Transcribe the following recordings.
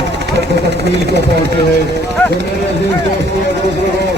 तकमील को पहुंचे हैं। तो मेरे अजीज दोस्तों और बुजुर्गों,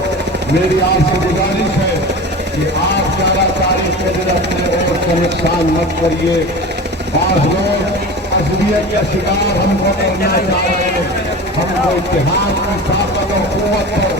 मेरी आपसे गुजारिश है कि आप 11 तारीख के दिन अपने वोट का नुकसान मत करिए। आज लोग असलियत का शिकार हमको करना चाह रहे हैं। हमको इत्तेहाद की ताकत और कुव्वत पर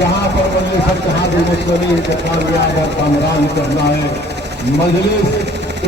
यहाँ पर मजलिस इत्तेहादुल मुस्लिमीन के कामयाब और कामरान करना है। मजलिस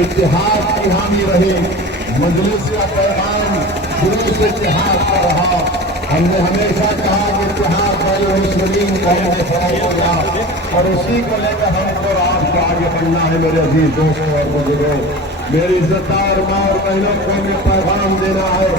इत्तेहाद की हामी रही, मजलिस का पैगाम शुरू से इत्तेहाद का रहा। हमने हमेशा कहा कि इत्तेहाद मुस्लिमीन कौम होगा और उसी को लेकर हमको आपको आगे बढ़ना है। मेरे अजीज दोस्तों और बुजुर्गों, मेरी इज्जतदार माँ और बहनों को हमें पैगाम देना है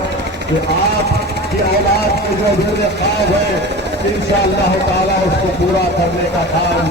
कि आपकी औलाद के जो दिल ख्वाब है इंशाअल्लाह ताला उसको पूरा करने का काम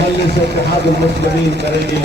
मजलिस इत्तेहादुल मुस्लिमीन करेगी।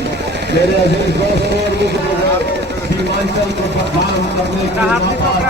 मेरे अजीज दोस्तों और बुजुर्गों, सीमांचल को बदनाम करने की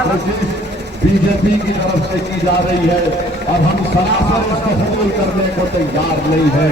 कोशिश बीजेपी की तरफ से की जा रही है और हम सरासर इसको कबूल करने को तैयार नहीं है।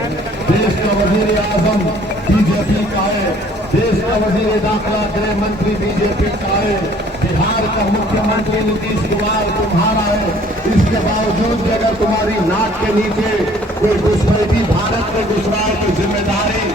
देश का वजीर आजम बीजेपी का है, देश का वजीर दाखिला गृह मंत्री बीजेपी का है, बिहार का मुख्यमंत्री नीतीश कुमार तुम्हारा है। इसके बावजूद भी अगर तुम्हारी नाक के नीचे कोई घुसपैठी भारत में घुस रहा है तो जिम्मेदारी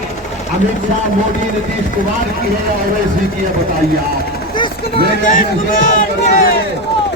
अमित शाह, मोदी, नीतीश कुमार की है या ओवैसी की है, बताइए आप।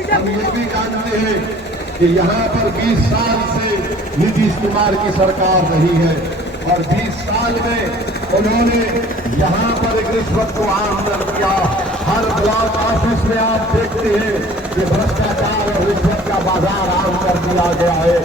हम ये भी जानते हैं कि यहाँ पर 20 साल से नीतीश कुमार की सरकार रही है और 20 साल में उन्होंने यहाँ पर एक रिश्वत को आम कर दिया। हर ब्लॉक ऑफिस में आप देखते हैं कि भ्रष्टाचार और रिश्वत का बाजार आम कर दिया गया है।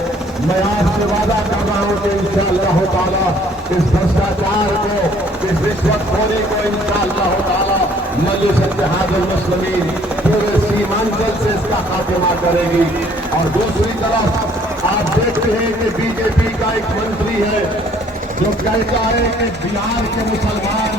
मैं आपसे वादा कर रहा हूँ कि इंशाअल्लाह ताला इस भ्रष्टाचार को, इस रिश्वतखोरी को इंशाअल्लाह ताला मजलिस इत्तेहादुल मुस्लिमीन पूरे सीमांचल से इसका खात्मा करेगी। और दूसरी तरफ आप देखते हैं कि बीजेपी का एक मंत्री है जो कहता है कि बिहार के मुसलमान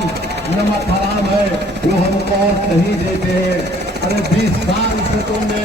नमक हराम है, वो हमको वोट नहीं देते हैं। अरे 20 साल से तुमने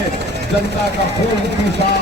जनता का खून पीसा,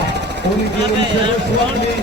उनकी उनसे रिश्वत ली।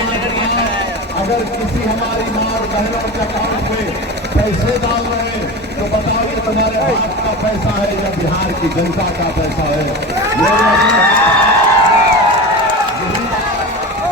आज आप अगर किसी हमारी माँ और बहनों के अकाउंट में पैसे डाल रहे हैं तो बताओ ये तुम्हारे बाप का पैसा है या बिहार की जनता का पैसा है?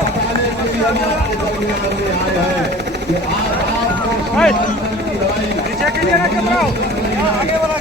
बताने के लिए हम आपके दरमियान में आए हैं कि आज आपको सीमांचल की लड़ाई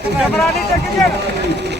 कैमरा नीचे कीजिए,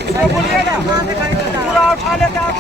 इसको बोलिएगा पूरा उठा लेते आप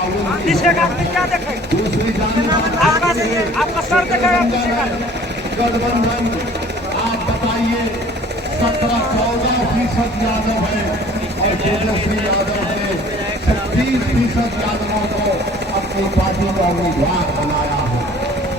पीछे का क्या देखें, आपका सर देखेगा पीछे का। गठबंधन आप बताइए 17-14% यादव है और तेजस्वी यादव ने 36% यादवों को अपनी पार्टी का उम्मीदवार बनाया है।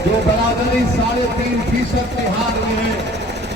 जो बराबरी 3.5% बिहार में है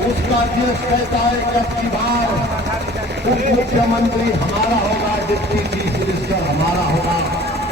उसका अध्यक्ष कहता है कि अब की बार उप मुख्यमंत्री हमारा होगा, डिप्टी चीफ मिनिस्टर हमारा होगा।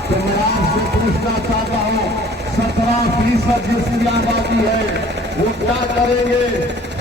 तो मैं आपसे पूछना चाहता हूँ 17% जिसकी आबादी है वो क्या करेंगे?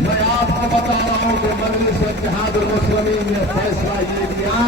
मैं आपको बता रहा हूँ कि मजलिस इत्तेहादुल मुस्लिमीन ने फैसला ये किया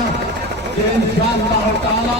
कि इंशाअल्लाह ताला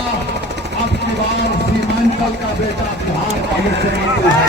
अब की बार सीमांचल का बेटा बिहार का मुख्यमंत्री है।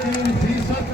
3.5%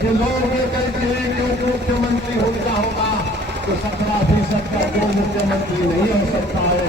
के लोग ये कहते हैं कि उप मुख्यमंत्री उनका होगा तो 17% का कोई मुख्यमंत्री नहीं हो सकता है।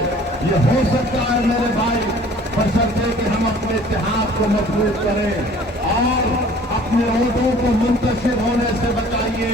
ये हो सकता है मेरे भाई, बशर्ते कि हम अपने इत्तेहाद को मजबूत करें और अपने वोटों को मुंतशिर होने से बचाइए।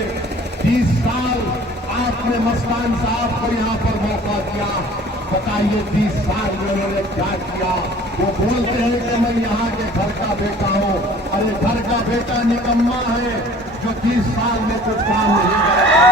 30 साल आपने मस्तान साहब को यहाँ पर मौका दिया, बताइए 30 साल में उन्होंने क्या किया? वो बोलते हैं कि मैं यहाँ के घर का बेटा हूँ। अरे घर का बेटा निकम्मा है जो 30 साल में कुछ काम नहीं करेगा।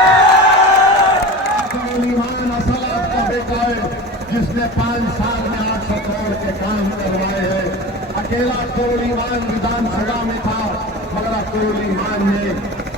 ईमान असल आपका बेटा है जिसने 5 साल में 800 करोड़ के काम करवाए हैं। अकेला ईमान विधानसभा में था मगर ईमान ने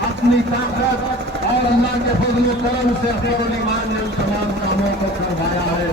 अपनी ताकत और अल्लाह के फजल करम से ईमान ने उन तमाम कामों को करवाया है।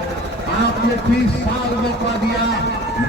आपने 30 साल मौका दिया।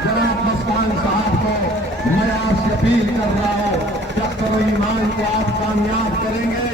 जनाब मस्तान साहब को मैं आपसे अपील कर रहा हूँ कि ईमान को आप कामयाब करेंगे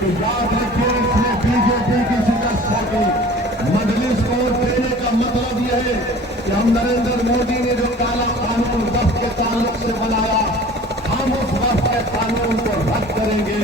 तो याद रखिए इसने बीजेपी की शिकस्त होगी। मजलिस को देने का मतलब यह है कि हम नरेंद्र मोदी ने जो काला कानून वक्फ के ताल्लुक से बनाया, हम उस वक्फ के कानून को रद्द करेंगे।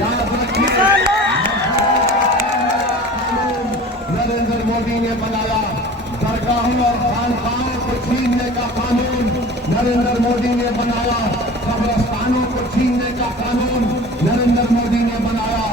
याद रखिए नरेंद्र मोदी ने बनाया दरगाहों और खानकाहों को छीनने का कानून नरेंद्र मोदी ने बनाया, कब्रिस्तानों को छीनने का कानून नरेंद्र मोदी ने बनाया।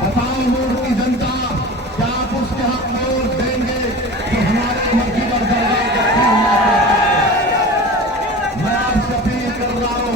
बताओ नूर की जनता, क्या आप उसके हक में वोट देंगे जो हमारे मस्जिद और दरगाह को छीनना चाहता है? मैं आपसे अपील कर रहा हूं,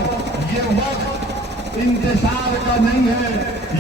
ये वक्त इंतजार का नहीं है,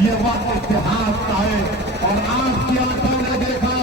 ये वक्त इत्तेहाद का है। और आपकी आंखों ने देखा,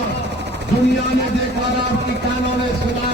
दुनिया ने देखा और आपकी कानों ने सुना,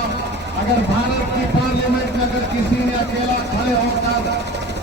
अगर भारत की पार्लियामेंट में अगर किसी ने अकेला खड़े होकर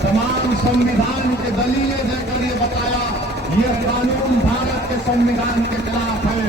तमाम संविधान के दलीलें देकर ये बताया ये कानून भारत के संविधान के खिलाफ है,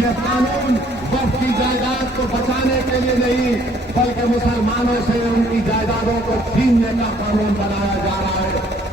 ये कानून वक्फ की जायदाद को बचाने के लिए नहीं बल्कि मुसलमानों से उनकी जायदादों को छीनने का कानून बनाया जा रहा है,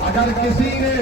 अगर किसी ने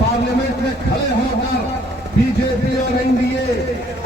पार्लियामेंट में खड़े होकर बीजेपी और एनडीए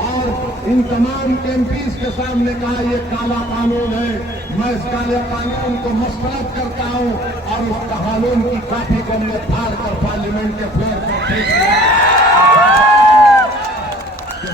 और इन तमाम एमपीज के सामने कहा ये काला कानून है, मैं इस काले कानून को मुस्तरद करता हूं और उस कानून की कॉपी को हमने फाड़ कर पार्लियामेंट के फ्लोर पर फेंक दिया।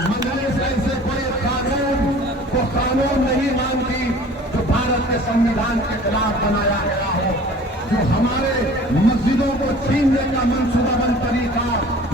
मजलिस ऐसे कोई कानून को कानून नहीं मानती जो भारत के संविधान के खिलाफ बनाया गया हो, जो हमारे मस्जिदों को छीनने का मनसूबाबंद तरीका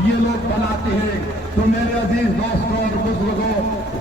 ये लोग बनाते हैं। तो मेरे अजीज दोस्तों और बुजुर्गों,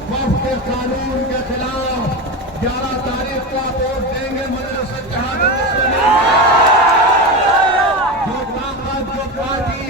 वक्फ के कानून के खिलाफ 11 तारीख को आप वोट देंगे, मजलिस इत्तेहाद जो ताकत जो पार्टी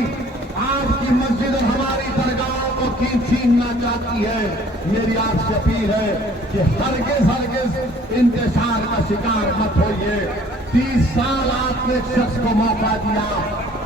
आपकी मस्जिद और हमारी दरगाहों को छीनना चाहती है, मेरी आपसे अपील है कि हरगिज इंतजार का शिकार मत होइए। 30 साल आपने एक शख्स को मौका दिया,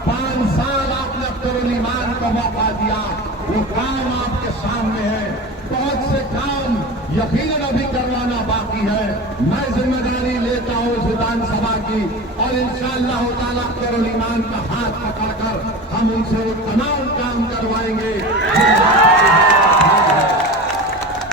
5 साल आपने अख्तरुल ईमान को मौका दिया, वो काम आपके सामने है, बहुत से काम यकीनन अभी करवाना बाकी है। मैं जिम्मेदारी लेता हूं इस विधानसभा की और इंशाअल्लाह ताला अख्तरुल ईमान का हाथ पकड़कर हम उनसे वो तमाम काम करवाएंगे।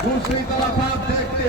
दूसरी तरफ आप देखते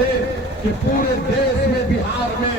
हैं कि पूरे देश में बिहार में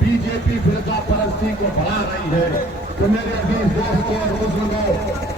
बीजेपी फिरका परस्ती को बढ़ा रही है। तो मेरे अजीज दोस्तों और बुजुर्गों,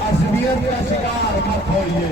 असलियत का शिकार मत होइए।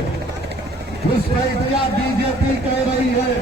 घुसपैठिया बीजेपी कह रही है,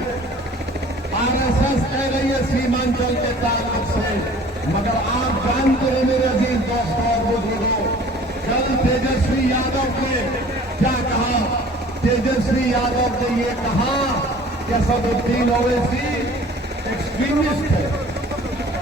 आरएसएस कह रही है सीमांचल के ताकत से, मगर आप जानते हैं मेरे अजीज दोस्तों और बुजुर्गों, कल तेजस्वी यादव ने क्या कहा? तेजस्वी यादव ने ये कहा कि असदुद्दीन ओवैसी एक्सट्रीमिस्ट है।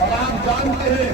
और आप जानते हैं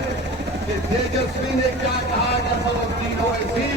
कि तेजस्वी ने क्या कहा कि असदुद्दीन ओवैसी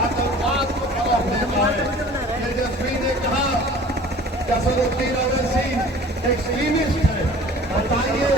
आतंकवाद को फरोग देता है। तेजस्वी ने कहा कि असदुद्दीन ओवैसी एक्सट्रीमिस्ट है। बताइए,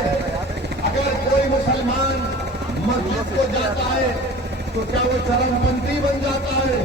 अगर कोई मुसलमान मस्जिद को जाता है तो क्या वो चरमपंथी बन जाता है?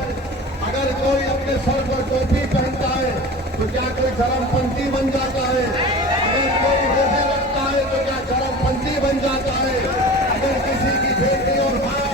अगर कोई अपने सर पर टोपी पहनता है तो क्या कोई चरमपंथी बन जाता है? अगर कोई रोजे रखता है तो क्या चरमपंथी बन जाता है? अगर किसी की बेटी और माँ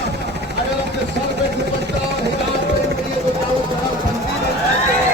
अगर अपने सर पे दुपट्टा और हिजाब पहनती है तो क्या वो चरमपंथी बन जाते हैं?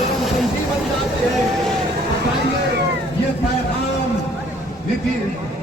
चरमपंथी बन जाते हैं। बताइए, ये पैगाम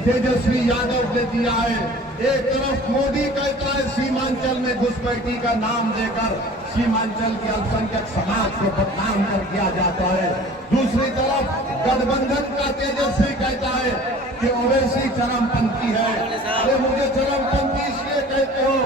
तेजस्वी यादव ने दिया है। एक तरफ मोदी कहता है सीमांचल में घुसपैठी का नाम देकर सीमांचल के अल्पसंख्यक समाज को बदनाम कर दिया जाता है, दूसरी तरफ गठबंधन का तेजस्वी कहता है कि ओवैसी चरमपंथी है। अरे मुझे चरमपंथी इसलिए कहते हो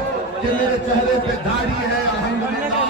कि मेरे चेहरे पे दाढ़ी है अल्हम्दुलिल्लाह,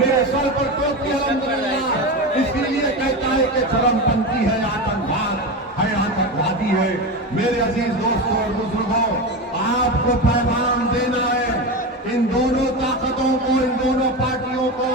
मेरे सर पर टोपी अल्हम्दुलिल्लाह, इसीलिए कहता है कि चरमपंथी है, आतंकवाद है, आतंकवादी है। मेरे अजीज दोस्तों और बुजुर्गों, आपको पैगाम देना है इन दोनों ताकतों को, इन दोनों पार्टियों को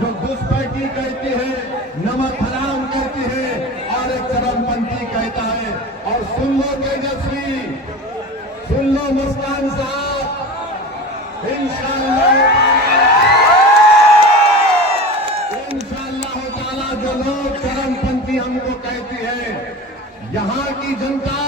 जो घुसपैठी कहती है, नमक हराम कहती है और एक चरमपंथी कहता है। और सुन लो तेजस्वी, सुन लो मुस्कान साहब, इंशाअल्लाह ताला जो लोग चरमपंथी हमको कहती है, यहाँ की जनता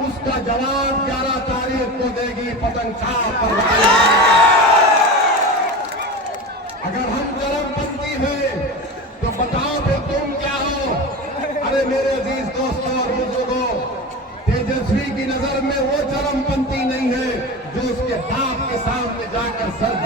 उसका जवाब 11 तारीख को देगी पतंग छाप पर। अगर हम चरमपंथी हैं तो बताओ फिर तुम क्या हो? अरे मेरे अजीज दोस्तों और बुजुर्गों, तेजस्वी की नजर में वो चरमपंथी नहीं है जो उसके बाप के सामने जाकर सर